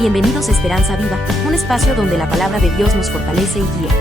Bienvenidos a Esperanza Viva, un espacio donde la palabra de Dios nos fortalece y guía.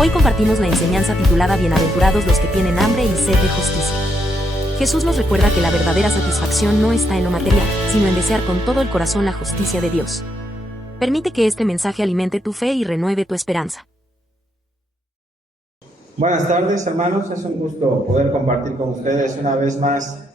Hoy compartimos la enseñanza titulada Bienaventurados los que tienen hambre y sed de justicia. Jesús nos recuerda que la verdadera satisfacción no está en lo material, sino en desear con todo el corazón la justicia de Dios. Permite que este mensaje alimente tu fe y renueve tu esperanza. Buenas tardes, hermanos. Es un gusto poder compartir con ustedes una vez más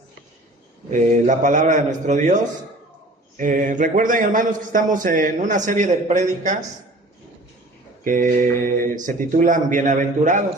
la palabra de nuestro Dios. Recuerden, hermanos, que estamos en una serie de prédicas que se titulan Bienaventurados.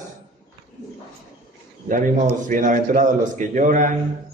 Ya vimos bienaventurados los que lloran,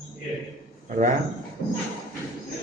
¿verdad?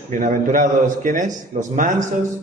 Bienaventurados, ¿quiénes? Los mansos.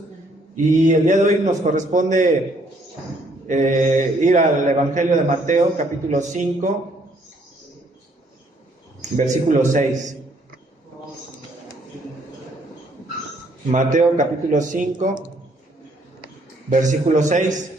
Y el día de hoy nos corresponde ir al Evangelio de Mateo, capítulo 5, versículo 6. Mateo, capítulo 5, versículo 6.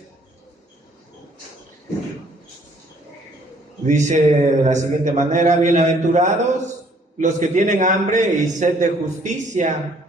Dice de la siguiente manera: Bienaventurados los que tienen hambre y sed de justicia,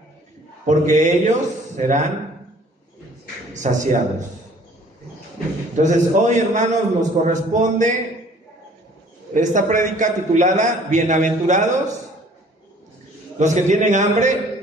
porque ellos serán saciados. Entonces, hoy, hermanos, nos corresponde esta prédica titulada Bienaventurados los que tienen hambre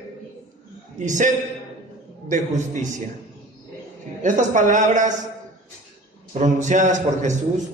y sed de justicia. Estas palabras pronunciadas por Jesús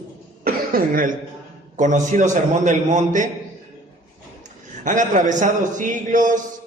en el conocido Sermón del Monte han atravesado siglos,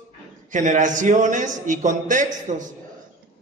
generaciones y contextos.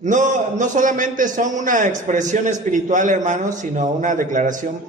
No solamente son una expresión espiritual, hermanos, sino una declaración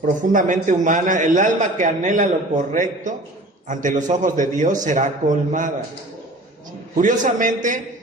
profundamente humana. El alma que anhela lo correcto ante los ojos de Dios será colmada. Curiosamente,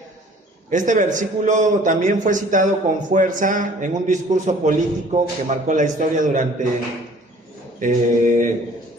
este versículo también fue citado con fuerza en un discurso político que marcó la historia durante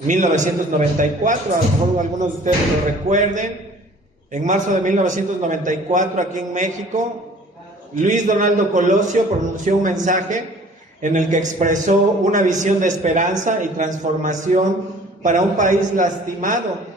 1994. A lo mejor algunos de ustedes lo recuerden. En marzo de 1994, aquí en México, Luis Donaldo Colosio pronunció un mensaje en el que expresó una visión de esperanza y transformación para un país lastimado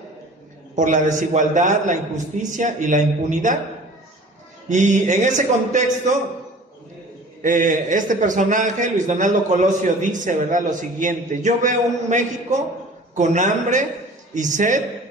por la desigualdad, la injusticia y la impunidad. Y en ese contexto, este personaje, Luis Donaldo Colosio, dice, ¿verdad?, lo siguiente: yo veo un México con hambre y sed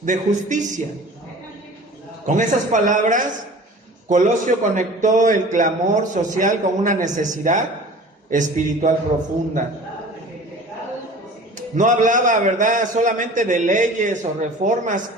de justicia. Con esas palabras, Colosio conectó el clamor social con una necesidad espiritual profunda. No hablaba, ¿verdad?, solamente de leyes o reformas,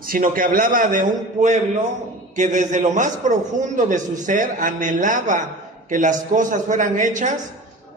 sino que hablaba de un pueblo que desde lo más profundo de su ser anhelaba que las cosas fueran hechas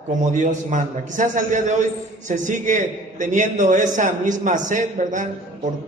como Dios manda. Quizás al día de hoy se sigue teniendo esa misma sed, ¿verdad?, por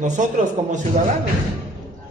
nosotros como ciudadanos.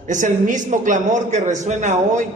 Es el mismo clamor que resuena hoy,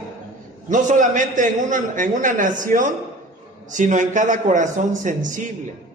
no solamente en una nación, sino en cada corazón sensible.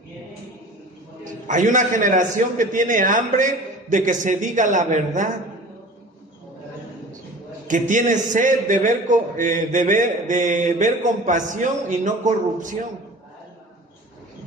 Hay una generación que tiene hambre de que se diga la verdad, que tiene sed de ver compasión y no corrupción,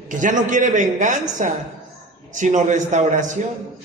que ya no quiere venganza, sino restauración.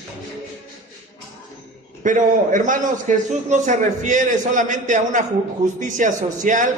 Pero, hermanos, Jesús no se refiere solamente a una justicia social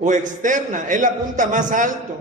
o externa. Él apunta más alto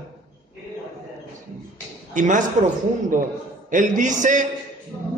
y más profundo. Él dice: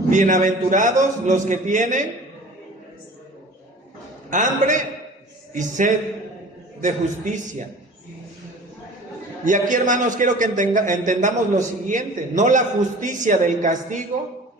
bienaventurados los que tienen hambre y sed de justicia. Y aquí, hermanos, quiero que entendamos lo siguiente: no la justicia del castigo,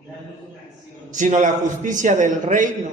sino la justicia del reino.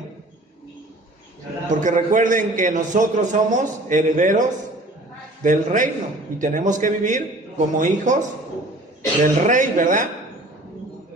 Porque recuerden que nosotros somos herederos del reino y tenemos que vivir como hijos del rey, ¿verdad?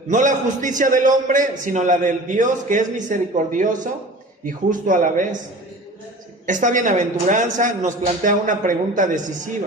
No la justicia del hombre, sino la del Dios que es misericordioso y justo a la vez. Esta bienaventuranza nos plantea una pregunta decisiva.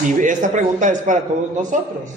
Y esta pregunta es para todos nosotros.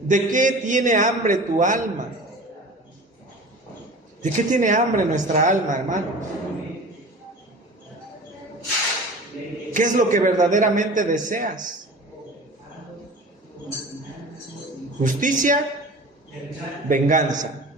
¿De qué tiene hambre tu alma? ¿De qué tiene hambre nuestra alma, hermano? ¿Qué es lo que verdaderamente deseas? ¿Justicia? ¿Venganza?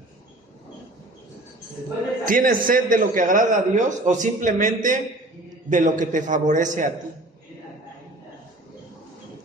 ¿Tienes sed de lo que agrada a Dios o simplemente de lo que te favorece a ti?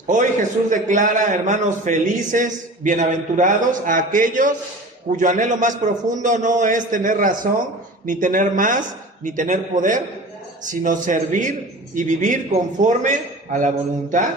Hoy Jesús declara, hermanos, felices, bienaventurados a aquellos cuyo anhelo más profundo no es tener razón, ni tener más, ni tener poder, sino servir y vivir conforme a la voluntad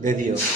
de Dios.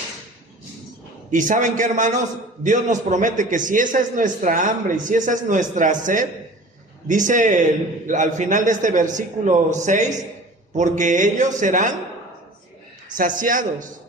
Y ¿saben qué, hermanos? Dios nos promete que si esa es nuestra hambre y si esa es nuestra sed, dice al final de este versículo 6, porque ellos serán saciados.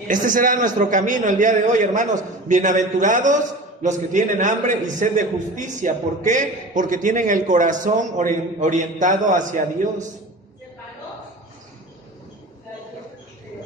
Este será nuestro camino el día de hoy, hermanos. Bienaventurados los que tienen hambre y sed de justicia. ¿Por qué? Porque tienen el corazón orientado hacia Dios.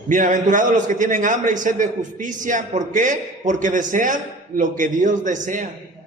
Bienaventurados los que tienen hambre y sed de justicia. ¿Por qué? Porque desean lo que Dios desea.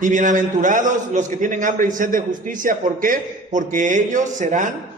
Y bienaventurados los que tienen hambre y sed de justicia. ¿Por qué? Porque ellos serán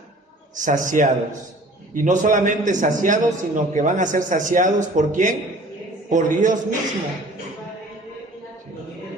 saciados. Y no solamente saciados, sino que van a ser saciados ¿por quién? Por Dios mismo.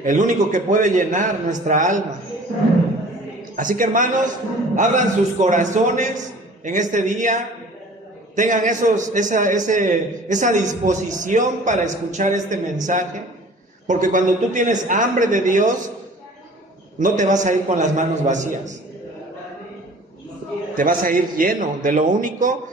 El único que puede llenar nuestra alma. Así que, hermanos, abran sus corazones en este día. Tengan esa disposición para escuchar este mensaje. Porque cuando tú tienes hambre de Dios, no te vas a ir con las manos vacías. Te vas a ir lleno de lo único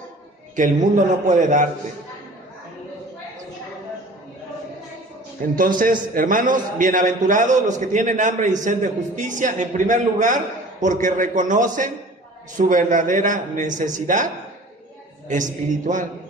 que el mundo no puede darte. Entonces, hermanos, bienaventurados los que tienen hambre y sed de justicia, en primer lugar, porque reconocen su verdadera necesidad espiritual.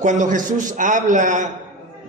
Cuando Jesús habla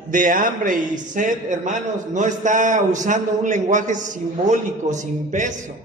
de hambre y sed, hermanos, no está usando un lenguaje simbólico, sin peso.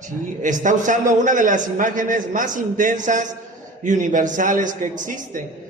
¿Sí? Está usando una de las imágenes más intensas y universales que existen.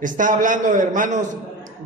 Está hablando, hermanos,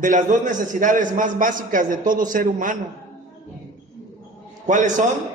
de las dos necesidades más básicas de todo ser humano. ¿Cuáles son?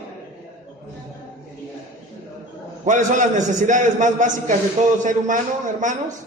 ¿Cuáles son las necesidades más básicas de todo ser humano, hermanos?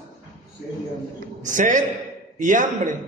Sed y hambre.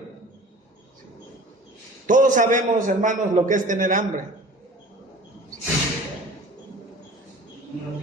Todos sabemos, hermanos, lo que es tener hambre.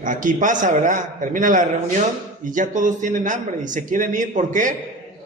Aquí pasa, ¿verdad? Termina la reunión y ya todos tienen hambre y se quieren ir. ¿Por qué?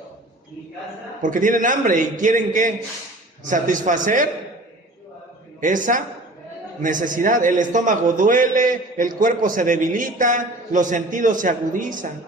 Porque tienen hambre y quieren ¿qué? Satisfacer esa necesidad. El estómago duele, el cuerpo se debilita, los sentidos se agudizan.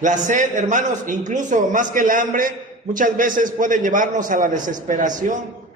La sed, hermanos, incluso más que el hambre, muchas veces puede llevarnos a la desesperación.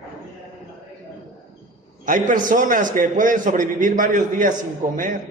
Hay personas que pueden sobrevivir varios días sin comer,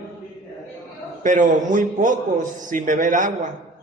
pero muy pocos sin beber agua.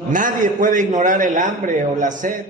Nadie puede ignorar el hambre o la sed.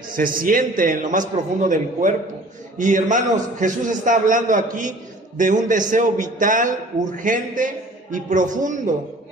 Se siente en lo más profundo del cuerpo. Y hermanos, Jesús está hablando aquí de un deseo vital, urgente y profundo.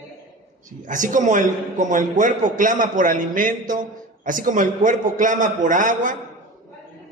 Así como el cuerpo clama por alimento, así como el cuerpo clama por agua,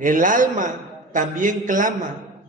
el alma también clama,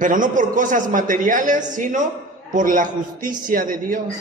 pero no por cosas materiales, sino por la justicia de Dios.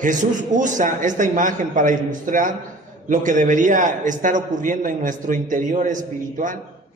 Jesús usa esta imagen para ilustrar lo que debería estar ocurriendo en nuestro interior espiritual.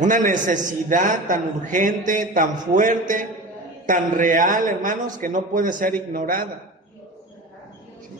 Una necesidad tan urgente, tan fuerte, tan real, hermanos, que no puede ser ignorada.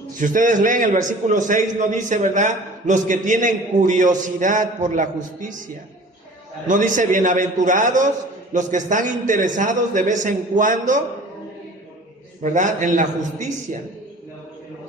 Si ustedes leen el versículo 6, no dice, ¿verdad?, los que tienen curiosidad por la justicia. No dice bienaventurados los que están interesados de vez en cuando, ¿verdad?, en la justicia.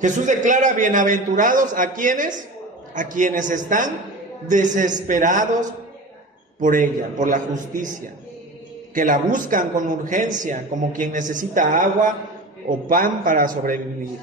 Jesús declara bienaventurados a quienes están desesperados por ella, por la justicia, que la buscan con urgencia, como quien necesita agua o pan para sobrevivir.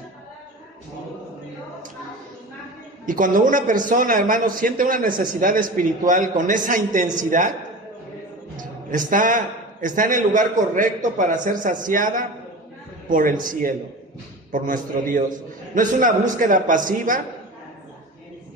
Y cuando una persona, hermanos, siente una necesidad espiritual con esa intensidad, está en el lugar correcto para ser saciada por el cielo, por nuestro Dios. No es una búsqueda pasiva,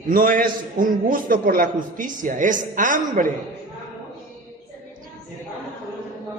no es un gusto por la justicia, es hambre.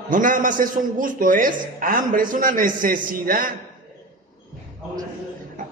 No nada más es un gusto, es hambre, es una necesidad.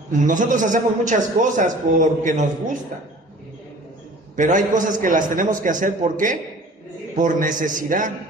Nosotros hacemos muchas cosas porque nos gusta, pero hay cosas que las tenemos que hacer, ¿por qué? Por necesidad.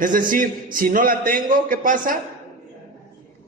Es decir, si no la tengo, ¿qué pasa?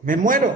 Me muero.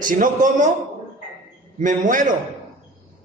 Si no como, me muero.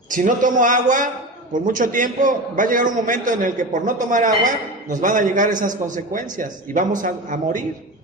Si no tomo agua por mucho tiempo, va a llegar un momento en el que por no tomar agua nos van a llegar esas consecuencias y vamos a morir.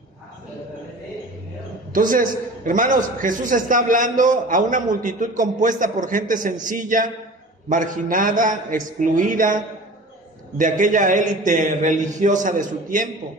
Entonces, hermanos, Jesús está hablando a una multitud compuesta por gente sencilla, marginada, excluida de aquella élite religiosa de su tiempo.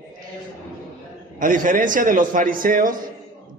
A diferencia de los fariseos,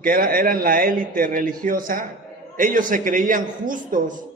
que eran la élite religiosa, ellos se creían justos.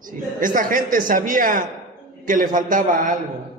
¿Sí? Esta gente sabía que le faltaba algo.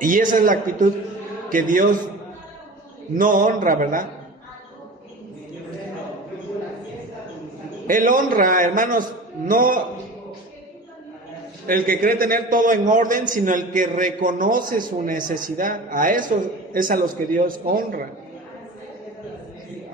Y esa es la actitud que Dios no honra, ¿verdad? Él honra, hermanos, no el que cree tener todo en orden, sino el que reconoce su necesidad. A eso es a los que Dios honra.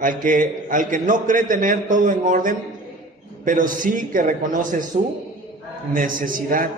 Al que no cree tener todo en orden, pero sí que reconoce su necesidad.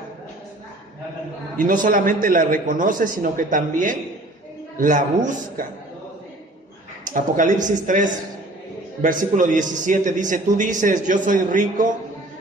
Y no solamente la reconoce, sino que también la busca. Apocalipsis 3, versículo 17 dice: tú dices, yo soy rico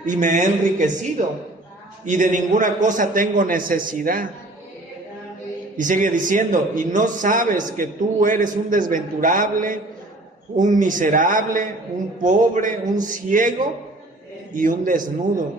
y me he enriquecido, y de ninguna cosa tengo necesidad. Y sigue diciendo, y no sabes que tú eres un desventurable, un miserable, un pobre, un ciego y un desnudo.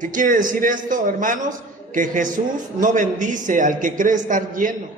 ¿Qué quiere decir esto, hermanos? Que Jesús no bendice al que cree estar lleno.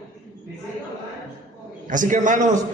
Así que, hermanos,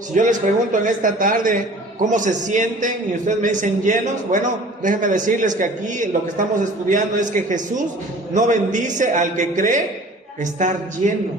si yo les pregunto en esta tarde cómo se sienten y ustedes me dicen llenos, bueno, déjenme decirles que aquí lo que estamos estudiando es que Jesús no bendice al que cree estar lleno,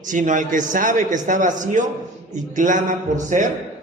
sino al que sabe que está vacío y clama por ser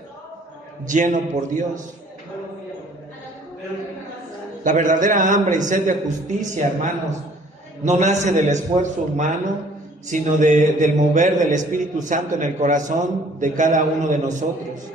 lleno por Dios. La verdadera hambre y sed de justicia, hermanos, no nace del esfuerzo humano, sino del mover del Espíritu Santo en el corazón de cada uno de nosotros.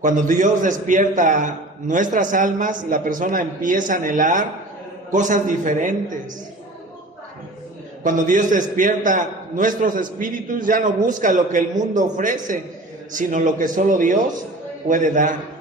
Cuando Dios despierta nuestras almas, la persona empieza a anhelar cosas diferentes. Cuando Dios despierta nuestros espíritus, ya no busca lo que el mundo ofrece, sino lo que solo Dios puede dar.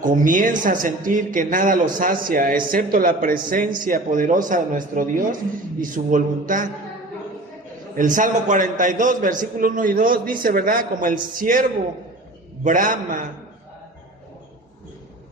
Comienza a sentir que nada lo sacia, excepto la presencia poderosa de nuestro Dios y su voluntad. El Salmo 42, versículo 1 y 2 dice, ¿verdad? Como el ciervo brama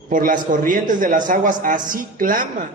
por las corrientes de las aguas, así clama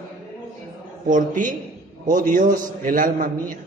por ti, oh Dios, el alma mía.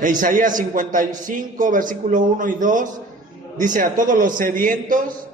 E Isaías 55, versículo 1 y 2 dice, a todos los sedientos,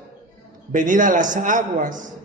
venid a las aguas.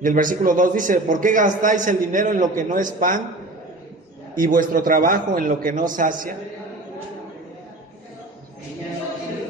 Y el versículo 2 dice, ¿por qué gastáis el dinero en lo que no es pan y vuestro trabajo en lo que no sacia?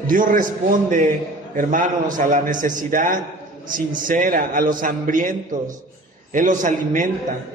Dios responde, hermanos, a la necesidad sincera, a los hambrientos, Él los alimenta,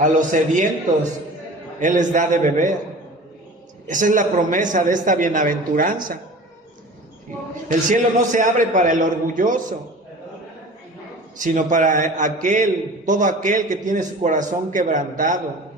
a los sedientos, Él les da de beber. Esa es la promesa de esta bienaventuranza. El cielo no se abre para el orgulloso, sino para todo aquel que tiene su corazón quebrantado,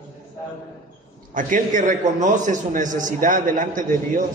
aquel que reconoce su necesidad delante de Dios.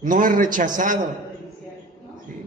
No es rechazado,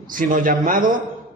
sino llamado,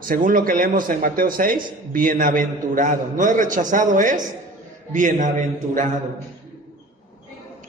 según lo que leemos en Mateo 6, bienaventurado. No es rechazado, es bienaventurado.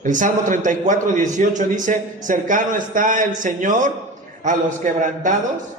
El Salmo 34, 18 dice, cercano está el Señor a los quebrantados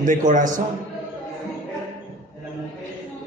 de corazón.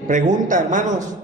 Pregunta, hermanos,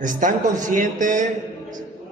¿están conscientes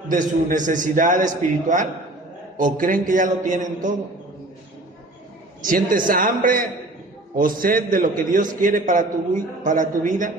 de su necesidad espiritual o creen que ya lo tienen todo? ¿Sientes hambre o sed de lo que Dios quiere para tu vida?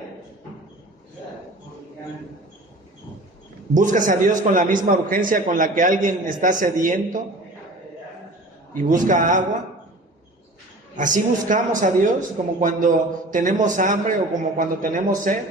¿Buscas a Dios con la misma urgencia con la que alguien está sediento y busca agua? ¿Así buscamos a Dios como cuando tenemos hambre o como cuando tenemos sed?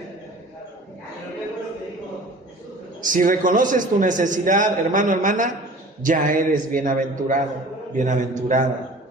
Si reconoces tu necesidad, hermano, hermana, ya eres bienaventurado, bienaventurada,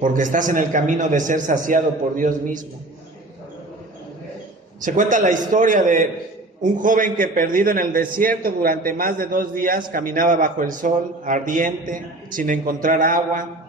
porque estás en el camino de ser saciado por Dios mismo. Se cuenta la historia de un joven que, perdido en el desierto durante más de 2 días, caminaba bajo el sol ardiente, sin encontrar agua.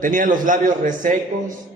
Tenía los labios resecos,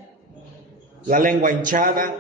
la lengua hinchada,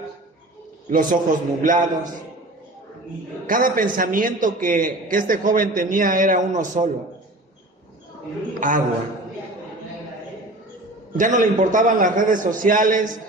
los ojos nublados. Cada pensamiento que este joven tenía era uno solo: agua. Ya no le importaban las redes sociales,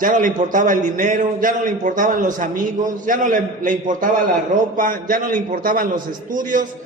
ya no le importaba el dinero, ya no le importaban los amigos, ya no le importaba la ropa, ya no le importaban los estudios.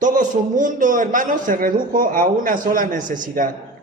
Todo su mundo, hermanos, se redujo a una sola necesidad: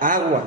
agua.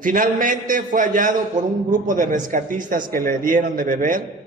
Finalmente fue hallado por un grupo de rescatistas que le dieron de beber,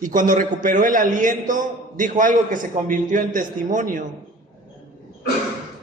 y cuando recuperó el aliento, dijo algo que se convirtió en testimonio: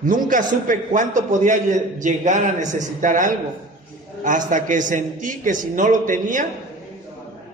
nunca supe cuánto podía llegar a necesitar algo, hasta que sentí que si no lo tenía,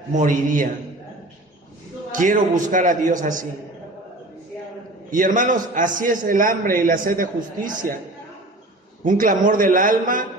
moriría. Quiero buscar a Dios así. Y hermanos, así es el hambre y la sed de justicia, un clamor del alma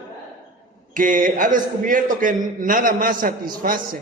que ha descubierto que nada más satisface.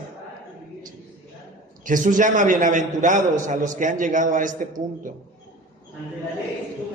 Jesús llama bienaventurados a los que han llegado a este punto.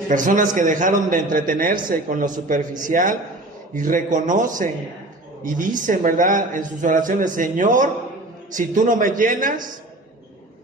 Personas que dejaron de entretenerse con lo superficial y reconocen y dicen, ¿verdad?, en sus oraciones: Señor, si tú no me llenas,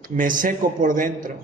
me seco por dentro.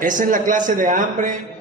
Esa es la clase de hambre,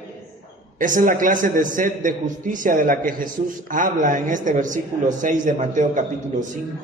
esa es la clase de sed de justicia de la que Jesús habla en este versículo 6 de Mateo capítulo 5.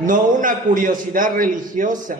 No una curiosidad religiosa,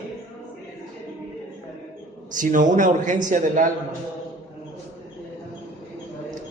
sino una urgencia del alma.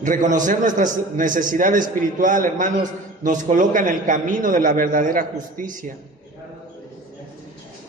Reconocer nuestra necesidad espiritual, hermanos, nos coloca en el camino de la verdadera justicia.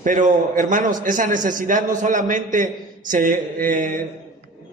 Pero, hermanos, esa necesidad no solamente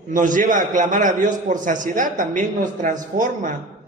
nos lleva a clamar a Dios por saciedad, también nos transforma,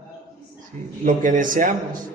¿sí?, lo que deseamos.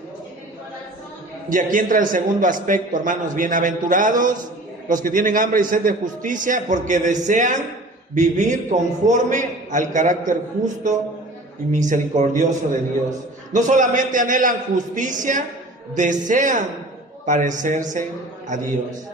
Y aquí entra el segundo aspecto, hermanos: bienaventurados los que tienen hambre y sed de justicia, porque desean vivir conforme al carácter justo y misericordioso de Dios. No solamente anhelan justicia, desean parecerse a Dios.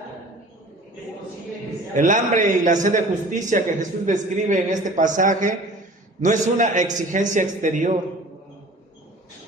El hambre y la sed de justicia que Jesús describe en este pasaje no es una exigencia exterior,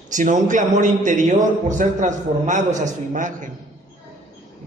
sino un clamor interior por ser transformados a su imagen.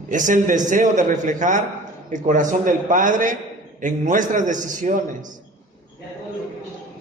Es el deseo de reflejar el corazón del Padre en nuestras decisiones,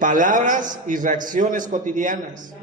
palabras y reacciones cotidianas.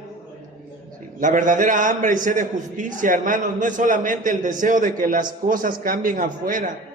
La verdadera hambre y sed de justicia, hermanos, no es solamente el deseo de que las cosas cambien afuera.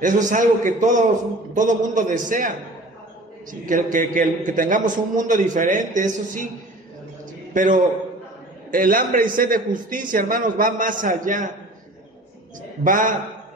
Eso es algo que todo mundo desea, ¿sí? Que tengamos un mundo diferente, eso sí. Pero el hambre y sed de justicia, hermanos, va más allá. Va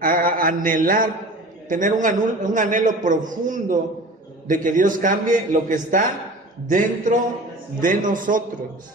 a anhelar, tener un anhelo profundo de que Dios cambie lo que está dentro de nosotros.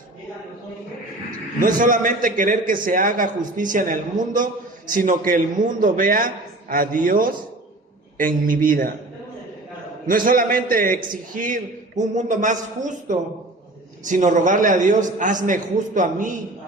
No es solamente querer que se haga justicia en el mundo, sino que el mundo vea a Dios en mi vida. No es solamente exigir un mundo más justo, sino rogarle a Dios: hazme justo a mí,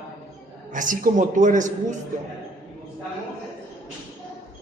así como tú eres justo.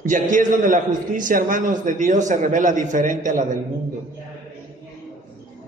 Y aquí es donde la justicia, hermanos, de Dios se revela diferente a la del mundo.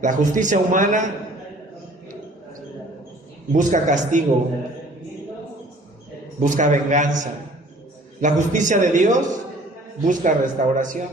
La justicia humana busca castigo, busca venganza. La justicia de Dios busca restauración.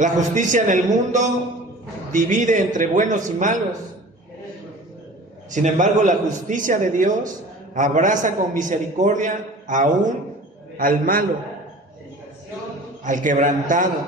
La justicia en el mundo divide entre buenos y malos. Sin embargo, la justicia de Dios abraza con misericordia aún al malo, al quebrantado.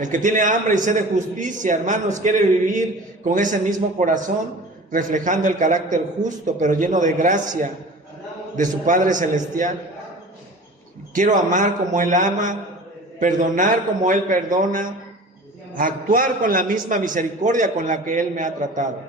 El que tiene hambre y sed de justicia, hermanos, quiere vivir con ese mismo corazón, reflejando el carácter justo, pero lleno de gracia de su Padre Celestial. Quiero amar como Él ama, perdonar como Él perdona, actuar con la misma misericordia con la que Él me ha tratado.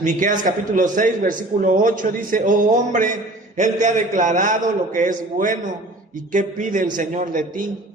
Miqueas capítulo 6, versículo 8 dice: oh hombre, Él te ha declarado lo que es bueno ¿Y qué pide el Señor de ti?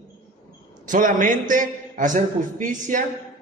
Solamente hacer justicia,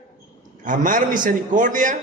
amar misericordia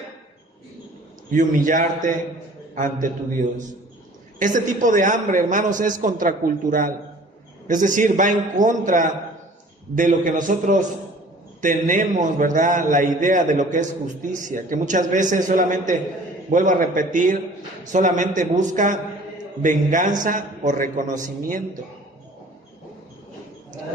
y humillarte ante tu Dios. Este tipo de hambre, hermanos, es contracultural. Es decir, va en contra de lo que nosotros tenemos, ¿verdad? La idea de lo que es justicia, que muchas veces solamente, vuelvo a repetir, solamente busca venganza o reconocimiento.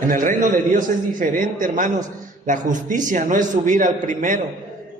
En el reino de Dios es diferente, hermanos. La justicia no es subir al primero,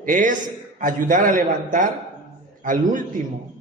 es ayudar a levantar al último.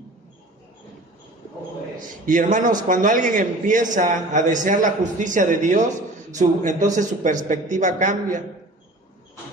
Y hermanos, cuando alguien empieza a desear la justicia de Dios, entonces su perspectiva cambia.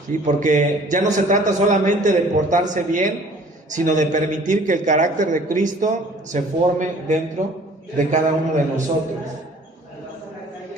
¿Sí? Porque ya no se trata solamente de portarse bien, sino de permitir que el carácter de Cristo se forme dentro de cada uno de nosotros.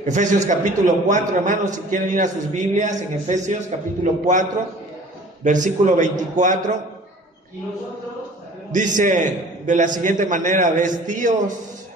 Efesios capítulo 4, hermanos, si quieren ir a sus Biblias, en Efesios capítulo 4, versículo 24, dice de la siguiente manera: vestíos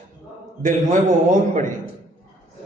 del nuevo hombre,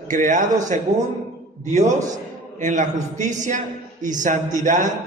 creado según Dios en la justicia y santidad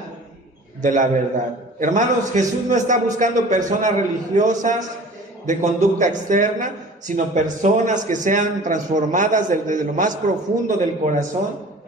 de la verdad. Hermanos, Jesús no está buscando personas religiosas de conducta externa, sino personas que sean transformadas desde lo más profundo del corazón.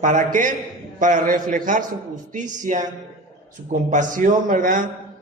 ¿Para qué? Para reflejar su justicia, su compasión, ¿verdad?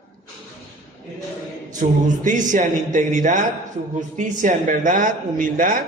Su justicia en integridad, su justicia en verdad, humildad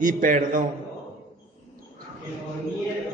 y perdón.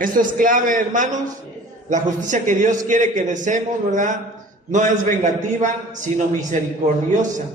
Esto es clave, hermanos. La justicia que Dios quiere que deseemos, ¿verdad?, no es vengativa, sino misericordiosa.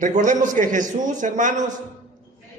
Recordemos que Jesús, hermanos,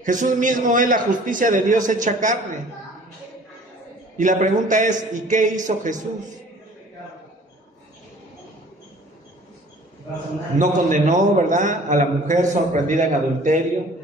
Jesús mismo es la justicia de Dios hecha carne. Y la pregunta es, ¿y qué hizo Jesús? No condenó, ¿verdad?, a la mujer sorprendida en adulterio.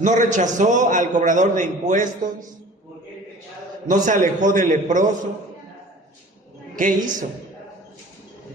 No rechazó al cobrador de impuestos. No se alejó del leproso. ¿Qué hizo?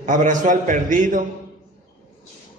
Abrazó al perdido,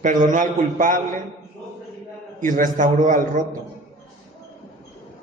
perdonó al culpable y restauró al roto.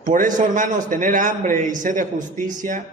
Por eso, hermanos, tener hambre y sed de justicia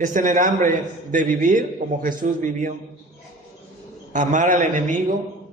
es tener hambre de vivir como Jesús vivió. Amar al enemigo,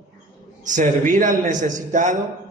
servir al necesitado,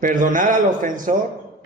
perdonar al ofensor,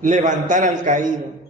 levantar al caído.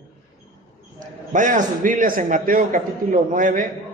Vayan a sus Biblias en Mateo capítulo 9,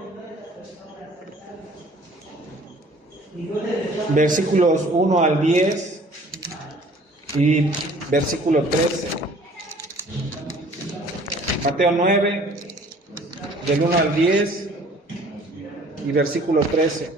versículos 1 al 10 y versículo 13. Mateo 9, del 1 al 10 y versículo 13.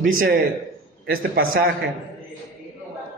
Dice este pasaje: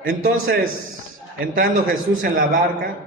entonces, entrando Jesús en la barca,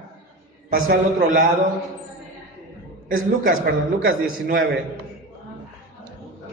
pasó al otro lado. Es Lucas 19.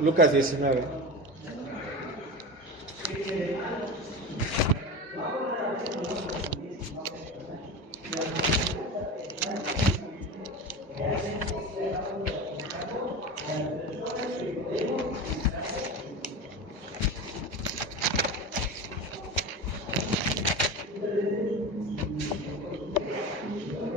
Lucas 19.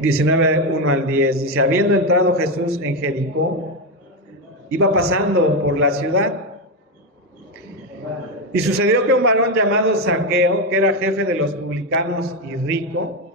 (19, 1 al 10) dice: habiendo entrado Jesús en Jericó, iba pasando por la ciudad, y sucedió que un varón llamado Zaqueo, que era jefe de los publicanos y rico,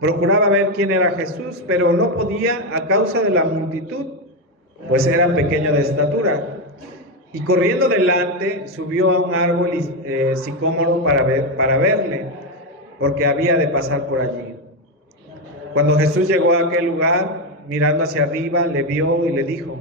procuraba ver quién era Jesús, pero no podía a causa de la multitud, pues era pequeño de estatura. Y corriendo delante, subió a un árbol sicómoro para verle, porque había de pasar por allí. Cuando Jesús llegó a aquel lugar, mirando hacia arriba, le vio y le dijo: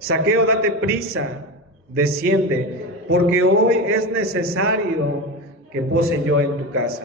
Zaqueo, date prisa, desciende, porque hoy es necesario que pose yo en tu casa.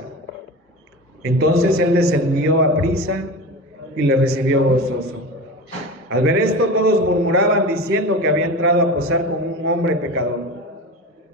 Entonces él descendió a prisa y le recibió gozoso. Al ver esto, todos murmuraban diciendo que había entrado a posar con un hombre pecador.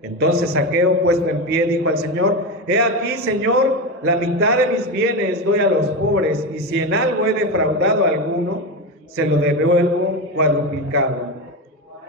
Entonces Zaqueo, puesto en pie, dijo al Señor: he aquí, Señor, la mitad de mis bienes doy a los pobres, y si en algo he defraudado a alguno, se lo devuelvo cuadruplicado.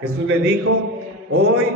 Jesús le dijo: hoy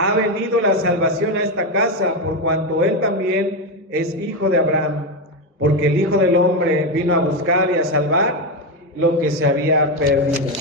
ha venido la salvación a esta casa, por cuanto él también es hijo de Abraham, porque el Hijo del Hombre vino a buscar y a salvar lo que se había perdido.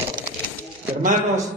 Hermanos,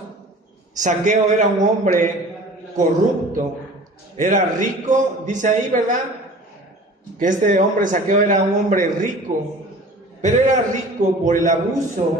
Zaqueo era un hombre corrupto, era rico, dice ahí, ¿verdad? Que este hombre Zaqueo era un hombre rico, pero era rico por el abuso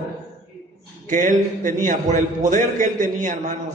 que él tenía, por el poder que él tenía, hermanos.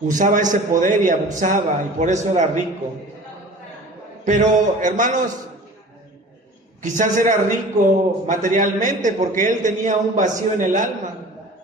Usaba ese poder y abusaba, y por eso era rico. Pero, hermanos, quizás era rico materialmente porque él tenía un vacío en el alma.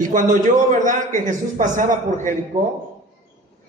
Y cuando oyó, ¿verdad?, que Jesús pasaba por Jericó,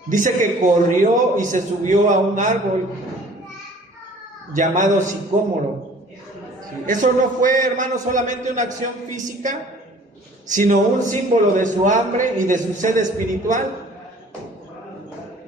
dice que corrió y se subió a un árbol llamado sicómoro. Eso no fue, hermanos, solamente una acción física, sino un símbolo de su hambre y de su sed espiritual.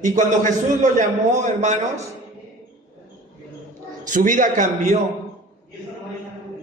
Y cuando Jesús lo llamó, hermanos, su vida cambió.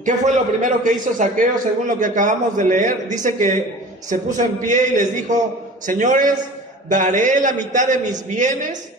¿Qué fue lo primero que hizo Zaqueo según lo que acabamos de leer? Dice que se puso en pie y les dijo: señores, daré la mitad de mis bienes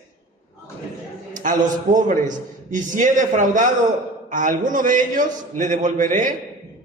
a los pobres, y si he defraudado a alguno de ellos, le devolveré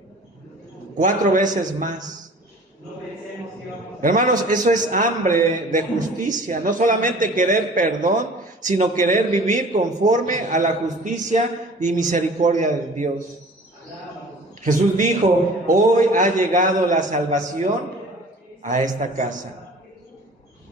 4 veces más. Hermanos, eso es hambre de justicia, no solamente querer perdón, sino querer vivir conforme a la justicia y misericordia de Dios. Jesús dijo: hoy ha llegado la salvación a esta casa.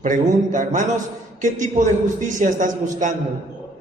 Pregunta, hermanos, ¿qué tipo de justicia estás buscando?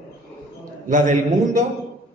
¿La del mundo?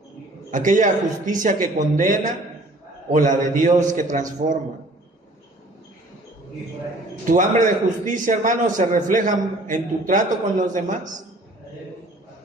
¿Aquella justicia que condena? ¿O la de Dios que transforma? ¿Tu hambre de justicia, hermanos, se refleja en tu trato con los demás?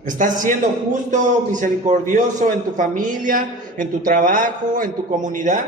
¿Estás siendo justo, misericordioso en tu familia, en tu trabajo, en tu comunidad?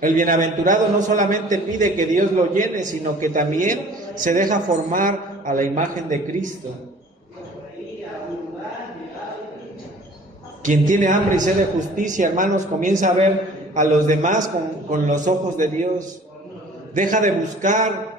El bienaventurado no solamente pide que Dios lo llene, sino que también se deja formar a la imagen de Cristo. Quien tiene hambre y sed de justicia, hermanos, comienza a ver a los demás con los ojos de Dios. Deja de buscar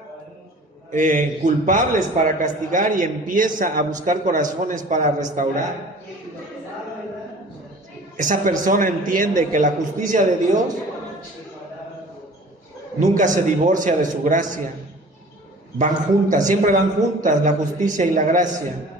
culpables para castigar y empieza a buscar corazones para restaurar. Esa persona entiende que la justicia de Dios nunca se divorcia de su gracia. Van juntas, siempre van juntas la justicia y la gracia.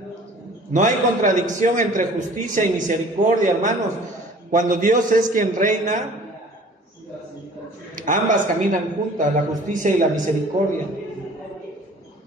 No hay contradicción entre justicia y misericordia, hermanos. Cuando Dios es quien reina, ambas caminan juntas, la justicia y la misericordia.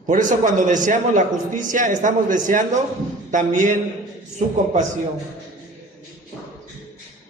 Por eso cuando deseamos la justicia, estamos deseando también su compasión.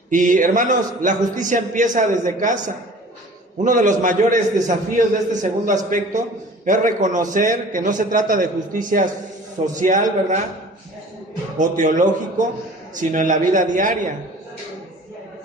Y hermanos, la justicia empieza desde casa. Uno de los mayores desafíos de este segundo aspecto es reconocer que no se trata de justicia social, ¿verdad?, o teológico, sino en la vida diaria.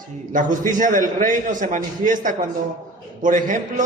Sí, la justicia del reino se manifiesta cuando, por ejemplo,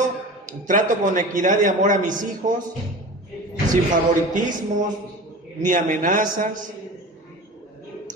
trato con equidad y amor a mis hijos, sin favoritismos ni amenazas.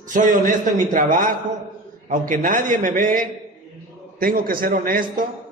Soy honesto en mi trabajo, aunque nadie me ve, tengo que ser honesto.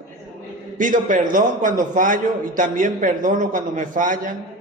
Pido perdón cuando fallo y también perdono cuando me fallan.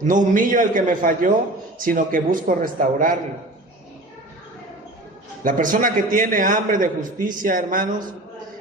No humillo al que me falló, sino que busco restaurarlo. La persona que tiene hambre de justicia, hermanos,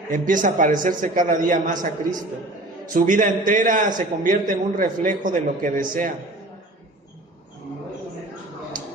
empieza a parecerse cada día más a Cristo. Su vida entera se convierte en un reflejo de lo que desea.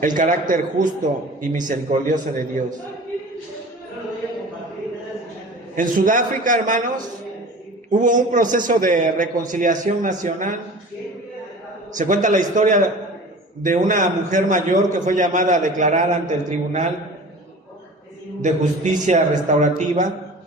El carácter justo y misericordioso de Dios. En Sudáfrica, hermanos, hubo un proceso de reconciliación nacional. Se cuenta la historia de una mujer mayor que fue llamada a declarar ante el Tribunal de Justicia Restaurativa.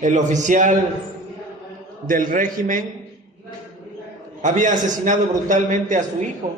El oficial del régimen había asesinado brutalmente a su hijo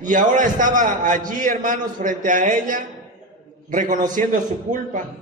y ahora estaba allí, hermanos, frente a ella, reconociendo su culpa.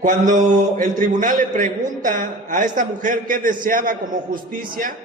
Cuando el tribunal le pregunta a esta mujer qué deseaba como justicia,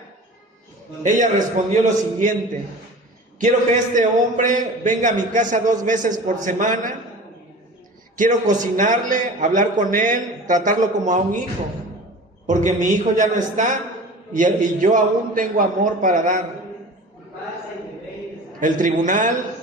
ella respondió lo siguiente: quiero que este hombre venga a mi casa 2 veces por semana, quiero cocinarle, hablar con él, tratarlo como a un hijo. porque mi hijo ya no está y yo aún tengo amor para dar. El tribunal,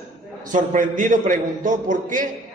sorprendido, preguntó: ¿por qué?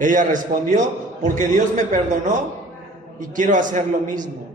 Ella respondió: porque Dios me perdonó y quiero hacer lo mismo.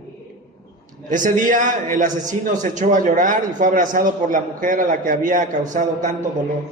Ese día el asesino se echó a llorar y fue abrazado por la mujer a la que había causado tanto dolor.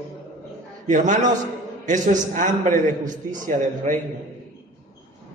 Y hermanos, eso es hambre de justicia del reino.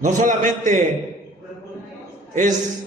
No solamente es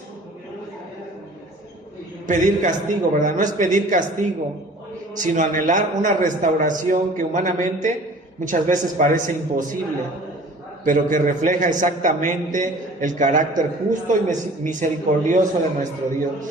pedir castigo, ¿verdad? No es pedir castigo, sino anhelar una restauración que humanamente muchas veces parece imposible, pero que refleja exactamente el carácter justo y misericordioso de nuestro Dios.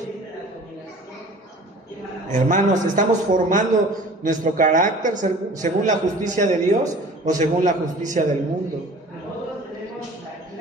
Hermanos, ¿estamos formando nuestro carácter según la justicia de Dios o según la justicia del mundo?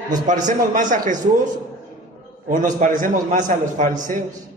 ¿Nos parecemos más a Jesús o nos parecemos más a los fariseos?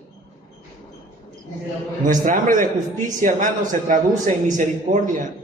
Nuestra hambre de justicia, hermanos, se traduce en misericordia.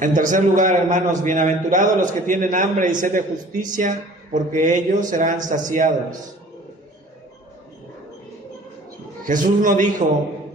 En tercer lugar, hermanos, bienaventurados los que tienen hambre y sed de justicia, porque ellos serán saciados. Jesús no dijo: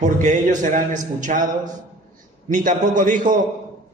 porque ellos serán escuchados, ni tampoco dijo: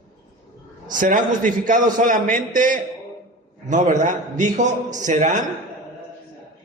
serán justificados solamente. No, ¿verdad? Dijo: serán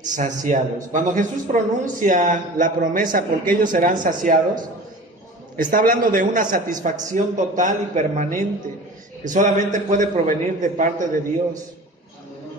saciados. Cuando Jesús pronuncia la promesa porque ellos serán saciados, está hablando de una satisfacción total y permanente que solamente puede provenir de parte de Dios.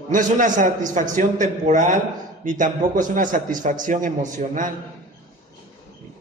No es una satisfacción temporal ni tampoco es una satisfacción emocional.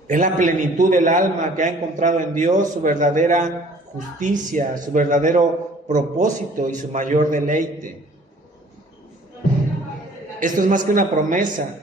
Es la plenitud del alma que ha encontrado en Dios su verdadera justicia, su verdadero propósito y su mayor deleite. Esto es más que una promesa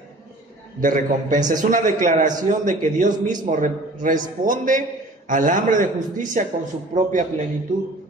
de recompensa, es una declaración de que Dios mismo responde al hambre de justicia con su propia plenitud.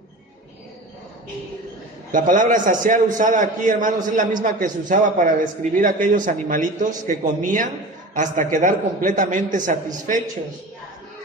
La palabra saciar usada aquí, hermanos, es la misma que se usaba para describir aquellos animalitos que comían hasta quedar completamente satisfechos.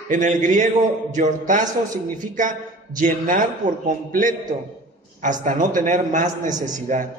En el griego, yortazo significa llenar por completo hasta no tener más necesidad.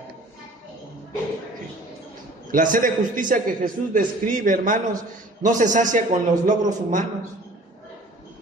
La sed de justicia que Jesús describe, hermanos, no se sacia con los logros humanos,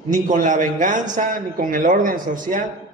ni con la venganza, ni con el orden social,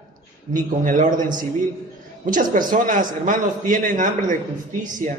ni con el orden civil. Muchas personas, hermanos, tienen hambre de justicia,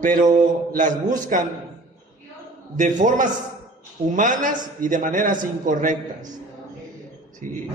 pero las buscan de formas humanas y de maneras incorrectas. Sí.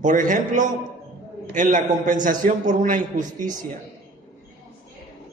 Por ejemplo, en la compensación por una injusticia,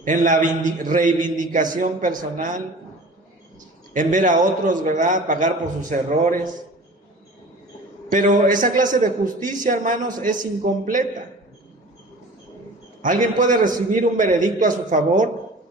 en la reivindicación personal, en ver a otros, ¿verdad?, pagar por sus errores. Pero esa clase de justicia, hermanos, es incompleta. Alguien puede recibir un veredicto a su favor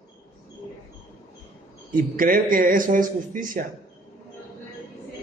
y creer que eso es justicia.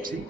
¿Sí?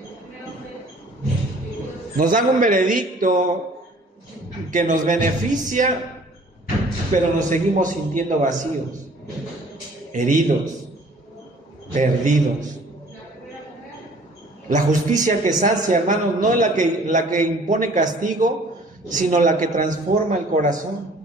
Nos dan un veredicto que nos beneficia, pero nos seguimos sintiendo vacíos, heridos, perdidos. La justicia que sacia, hermanos, no es la que impone castigo, sino la que transforma el corazón.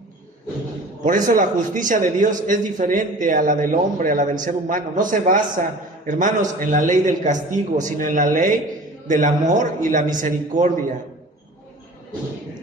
Por eso la justicia de Dios es diferente a la del hombre, a la del ser humano. No se basa, hermanos, en la ley del castigo, sino en la ley del amor y la misericordia.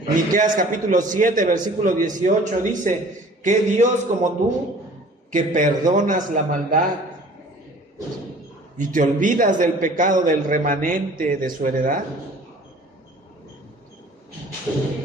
Miqueas capítulo 7, versículo 18 dice: ¿qué Dios como tú que perdonas la maldad y te olvidas del pecado del remanente de su heredad?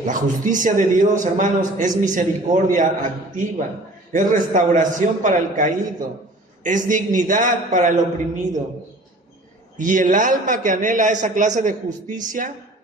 La justicia de Dios, hermanos, es misericordia activa, es restauración para el caído, es dignidad para el oprimido. Y el alma que anhela esa clase de justicia,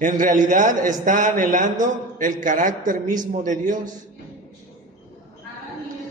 en realidad está anhelando el carácter mismo de Dios.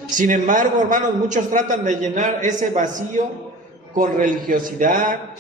Sin embargo, hermanos, muchos tratan de llenar ese vacío con religiosidad,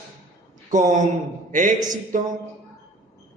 con éxito,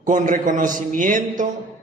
con reconocimiento,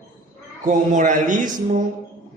con moralismo,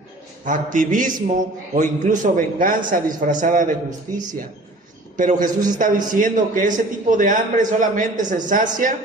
activismo o incluso venganza disfrazada de justicia. Pero Jesús está diciendo que ese tipo de hambre solamente se sacia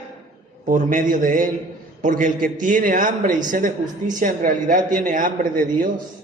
por medio de Él, porque el que tiene hambre y sed de justicia en realidad tiene hambre de Dios.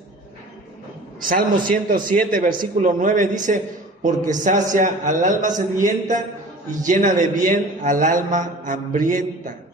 Salmo 107, versículo 9 dice, porque sacia al alma sedienta y llena de bien al alma hambrienta.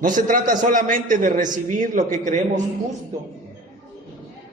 No se trata solamente de recibir lo que creemos justo,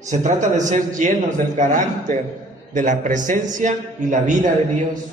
se trata de ser llenos del carácter, de la presencia y la vida de Dios.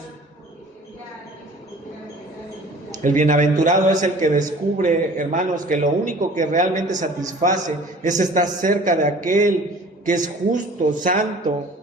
El bienaventurado es el que descubre, hermanos, que lo único que realmente satisface es estar cerca de aquel que es justo, santo,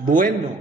bueno.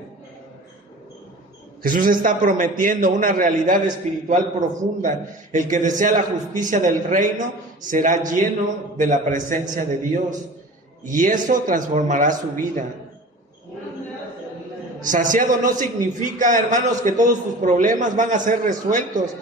Jesús está prometiendo una realidad espiritual profunda. El que desea la justicia del reino será lleno de la presencia de Dios y eso transformará su vida. Saciado no significa, hermanos, que todos tus problemas van a ser resueltos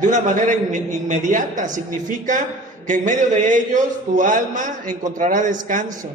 de una manera inmediata. Significa que en medio de ellos tu alma encontrará descanso,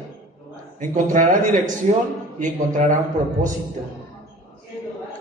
encontrará dirección y encontrará un propósito.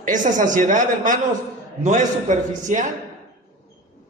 Esa saciedad, hermanos, no es superficial,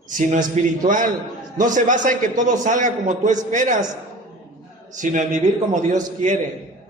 sino espiritual. No se basa en que todo salga como tú esperas, sino en vivir como Dios quiere.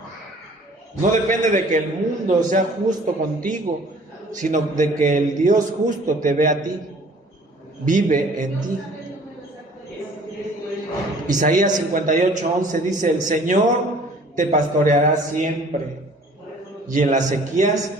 No depende de que el mundo sea justo contigo, sino de que el Dios justo te ve a ti, vive en ti. Isaías 58:11 dice, el Señor te pastoreará siempre, y en las sequías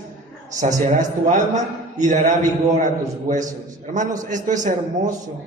saciarás tu alma y dará vigor a tus huesos. Hermanos, esto es hermoso.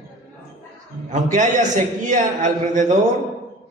Aunque haya sequía alrededor,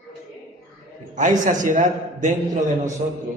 hay saciedad dentro de nosotros.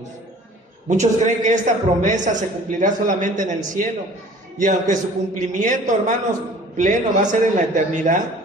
Muchos creen que esta promesa se cumplirá solamente en el cielo, y aunque su cumplimiento, hermanos, pleno va a ser en la eternidad,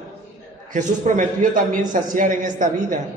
Jesús prometió también saciar en esta vida.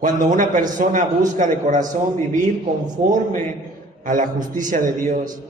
Cuando una persona busca de corazón vivir conforme a la justicia de Dios,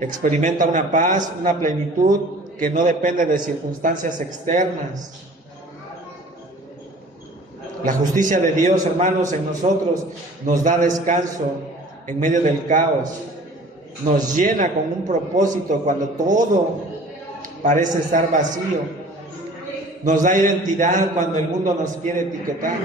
experimenta una paz, una plenitud que no depende de circunstancias externas. La justicia de Dios, hermanos, en nosotros nos da descanso en medio del caos, nos llena con un propósito cuando todo parece estar vacío, nos da identidad cuando el mundo nos quiere etiquetar.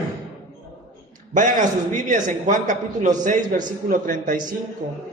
Vayan a sus Biblias en Juan capítulo 6, versículo 35,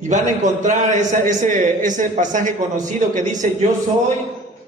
y van a encontrar ese pasaje conocido que dice, yo soy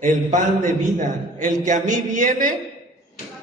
el pan de vida, el que a mí viene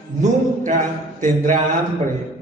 nunca tendrá hambre,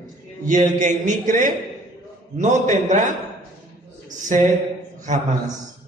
y el que en mí cree no tendrá sed jamás.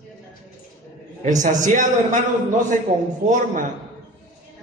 El saciado, hermanos, no se conforma,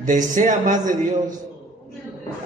desea más de Dios.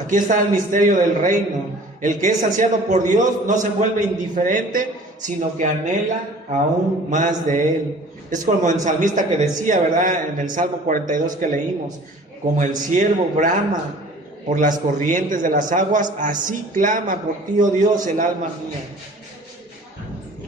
Aquí está el misterio del reino. El que es saciado por Dios no se vuelve indiferente, sino que anhela aún más de Él. Es como el salmista que decía, ¿verdad? En el Salmo 42 que leímos, como el ciervo brama por las corrientes de las aguas, así clama por ti, oh Dios, el alma mía.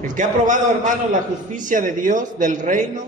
El que ha probado, hermanos, la justicia de Dios, del reino,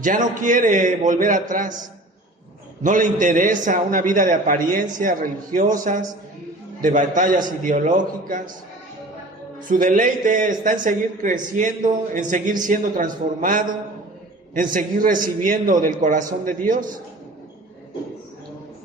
ya no quiere volver atrás. No le interesa una vida de apariencias religiosas, de batallas ideológicas. Su deleite está en seguir creciendo, en seguir siendo transformado, en seguir recibiendo del corazón de Dios.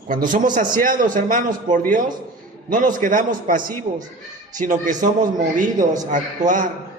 Cuando somos saciados, hermanos, por Dios, no nos quedamos pasivos, sino que somos movidos a actuar.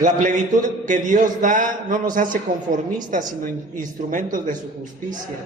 La plenitud que Dios da no nos hace conformistas, sino instrumentos de su justicia.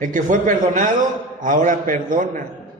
El que fue perdonado, ahora perdona.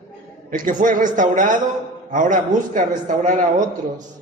El que fue restaurado, ahora busca restaurar a otros.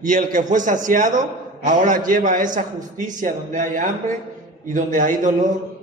Y el que fue saciado, ahora lleva esa justicia donde hay hambre y donde hay dolor.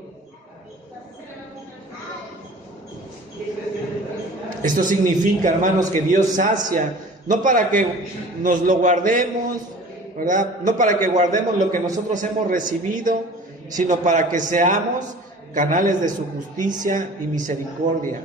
Esto significa, hermanos, que Dios sacia, no para que nos lo guardemos, ¿verdad? No para que guardemos lo que nosotros hemos recibido, sino para que seamos canales de su justicia y misericordia.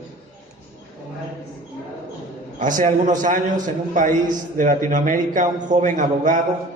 Hace algunos años, en un país de Latinoamérica, un joven abogado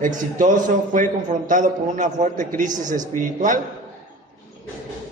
exitoso fue confrontado por una fuerte crisis espiritual.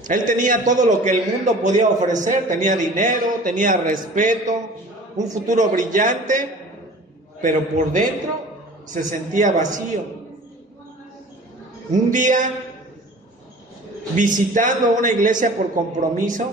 Él tenía todo lo que el mundo podía ofrecer, tenía dinero, tenía respeto, un futuro brillante, pero por dentro se sentía vacío. Un día visitando una iglesia por compromiso,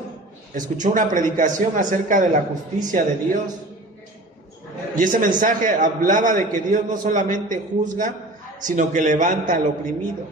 escuchó una predicación acerca de la justicia de Dios. Y ese mensaje hablaba de que Dios no solamente juzga, sino que levanta al oprimido.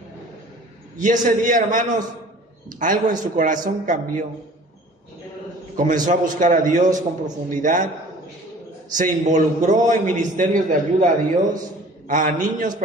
Y ese día, hermanos, algo en su corazón cambió. Comenzó a buscar a Dios con profundidad. Se involucró en ministerios de ayuda a niños,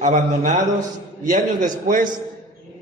abandonados. Y años después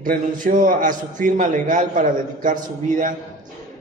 renunció a su firma legal para dedicar su vida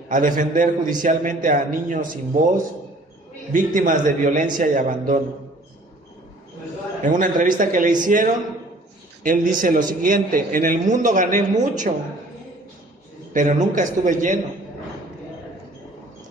a defender judicialmente a niños sin voz, víctimas de violencia y abandono. En una entrevista que le hicieron, él dice lo siguiente: en el mundo gané mucho, pero nunca estuve lleno.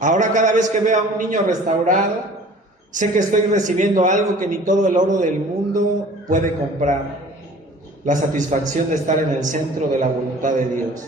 Ahora cada vez que veo a un niño restaurado, sé que estoy recibiendo algo que ni todo el oro del mundo puede comprar: la satisfacción de estar en el centro de la voluntad de Dios.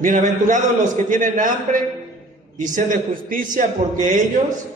Bienaventurados los que tienen hambre y sed de justicia, porque ellos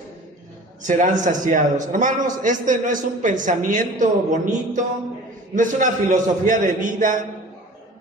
serán saciados. Hermanos, este no es un pensamiento bonito, no es una filosofía de vida,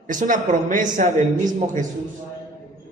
es una promesa del mismo Jesús.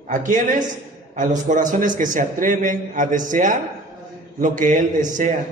¿A quiénes? A los corazones que se atreven a desear lo que Él desea.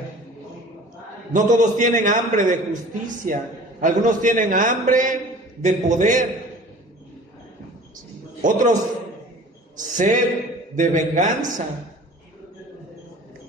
No todos tienen hambre de justicia, algunos tienen hambre de poder, otros sed de venganza.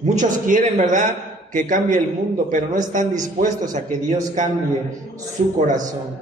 Muchos quieren, ¿verdad?, que cambie el mundo, pero no están dispuestos a que Dios cambie su corazón.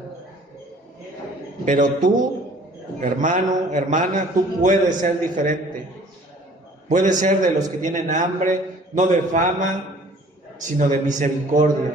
Pero tú, hermano, hermana, tú puedes ser diferente. Puedes ser de los que tienen hambre, no de fama, sino de misericordia.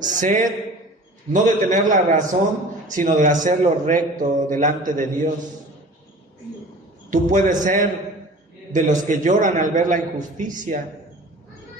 Sed no de tener la razón, sino de hacer lo recto delante de Dios. Tú puedes ser de los que lloran al ver la injusticia,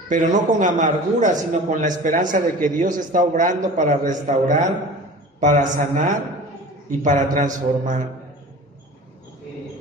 pero no con amargura, sino con la esperanza de que Dios está obrando para restaurar, para sanar y para transformar.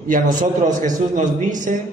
Y a nosotros Jesús nos dice,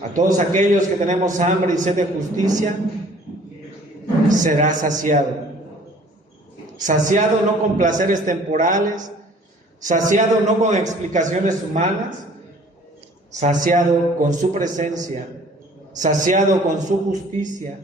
a todos aquellos que tenemos hambre y sed de justicia, será saciado. Saciado no con placeres temporales, saciado no con explicaciones humanas, saciado con su presencia, saciado con su justicia,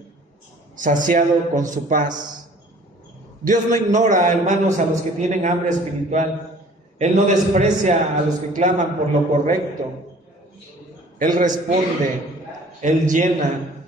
saciado con su paz. Dios no ignora, hermanos, a los que tienen hambre espiritual. Él no desprecia a los que claman por lo correcto. Él responde, Él llena,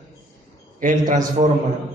Él transforma.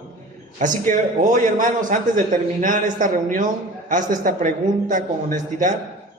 Así que hoy, hermanos, antes de terminar esta reunión, hazte esta pregunta con honestidad: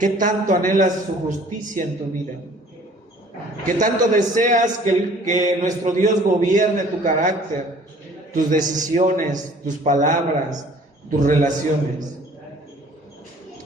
¿qué tanto anhelas su justicia en tu vida? ¿Qué tanto deseas que nuestro Dios gobierne tu carácter, tus decisiones, tus palabras, tus relaciones?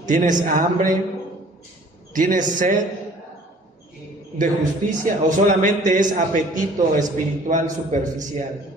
¿Tienes hambre? ¿Tienes sed de justicia? ¿O solamente es apetito espiritual superficial?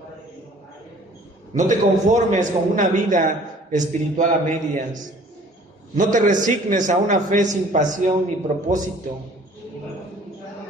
No te conformes con una vida espiritual a medias. No te resignes a una fe sin pasión ni propósito.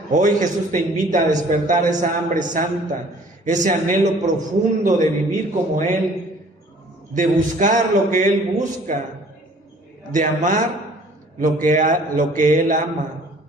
Hoy Jesús te invita a despertar esa hambre santa, ese anhelo profundo de vivir como Él, de buscar lo que Él busca, de amar lo que Él ama.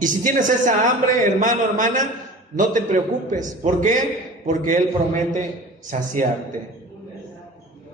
Y si tienes esa hambre, hermano, hermana, no te preocupes. ¿Por qué? Porque Él promete saciarte.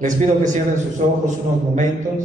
Les pido que cierren sus ojos unos momentos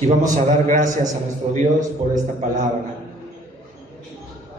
y vamos a dar gracias a nuestro Dios por esta palabra.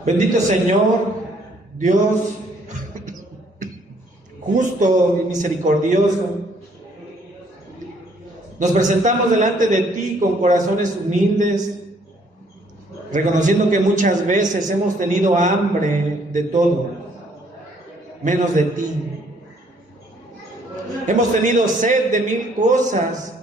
Bendito Señor, Dios justo y misericordioso, nos presentamos delante de ti con corazones humildes, reconociendo que muchas veces hemos tenido hambre de todo, menos de ti. Hemos tenido sed de mil cosas,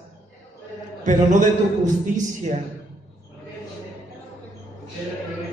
pero no de tu justicia.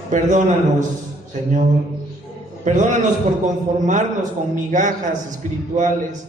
Perdónanos, Señor. Perdónanos por conformarnos con migajas espirituales,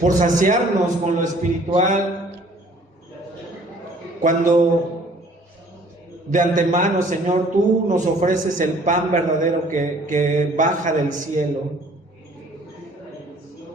por saciarnos con lo espiritual, cuando de antemano, Señor, tú nos ofreces el pan verdadero que baja del cielo.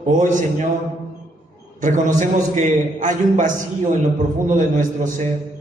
Hoy, Señor, Reconocemos que hay un vacío en lo profundo de nuestro ser,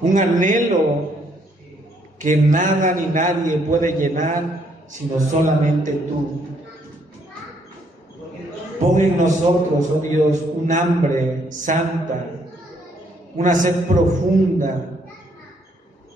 un anhelo que nada ni nadie puede llenar, sino solamente tú. Pon en nosotros, oh Dios, un hambre santa, una sed profunda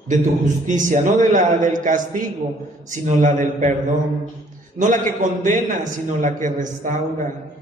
de tu justicia, no de la del castigo, sino la del perdón, no la que condena, sino la que restaura,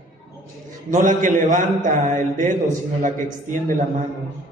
no la que levanta el dedo, sino la que extiende la mano.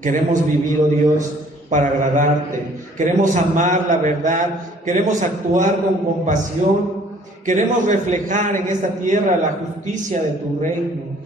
Queremos vivir, oh Dios, para agradarte. Queremos amar la verdad, queremos actuar con compasión, queremos reflejar en esta tierra la justicia de tu reino.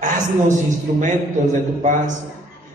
Haznos instrumentos de tu paz,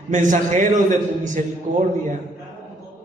mensajeros de tu misericordia,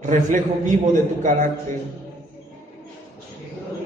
reflejo vivo de tu carácter.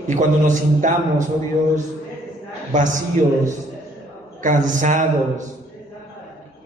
Y cuando nos sintamos, oh Dios, vacíos, cansados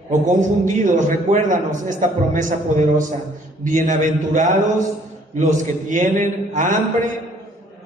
o confundidos, recuérdanos esta promesa poderosa: bienaventurados los que tienen hambre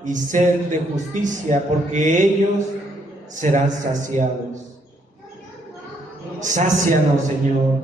y sed de justicia, porque ellos serán saciados. Sácianos, Señor,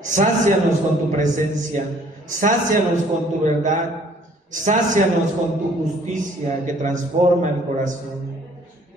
sácianos con tu presencia, sácianos con tu verdad, sácianos con tu justicia que transforma el corazón.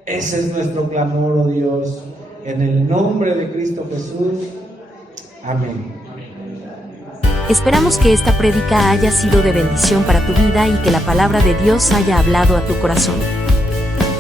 Ese es nuestro clamor, oh Dios, en el nombre de Cristo Jesús. Amén. Esperamos que esta prédica haya sido de bendición para tu vida y que la palabra de Dios haya hablado a tu corazón.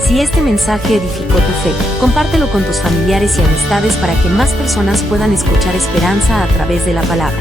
Si este mensaje edificó tu fe, compártelo con tus familiares y amistades para que más personas puedan escuchar esperanza a través de la palabra.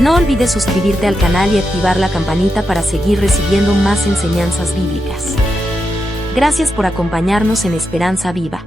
No olvides suscribirte al canal y activar la campanita para seguir recibiendo más enseñanzas bíblicas. Gracias por acompañarnos en Esperanza Viva.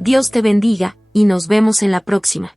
Dios te bendiga, y nos vemos en la próxima.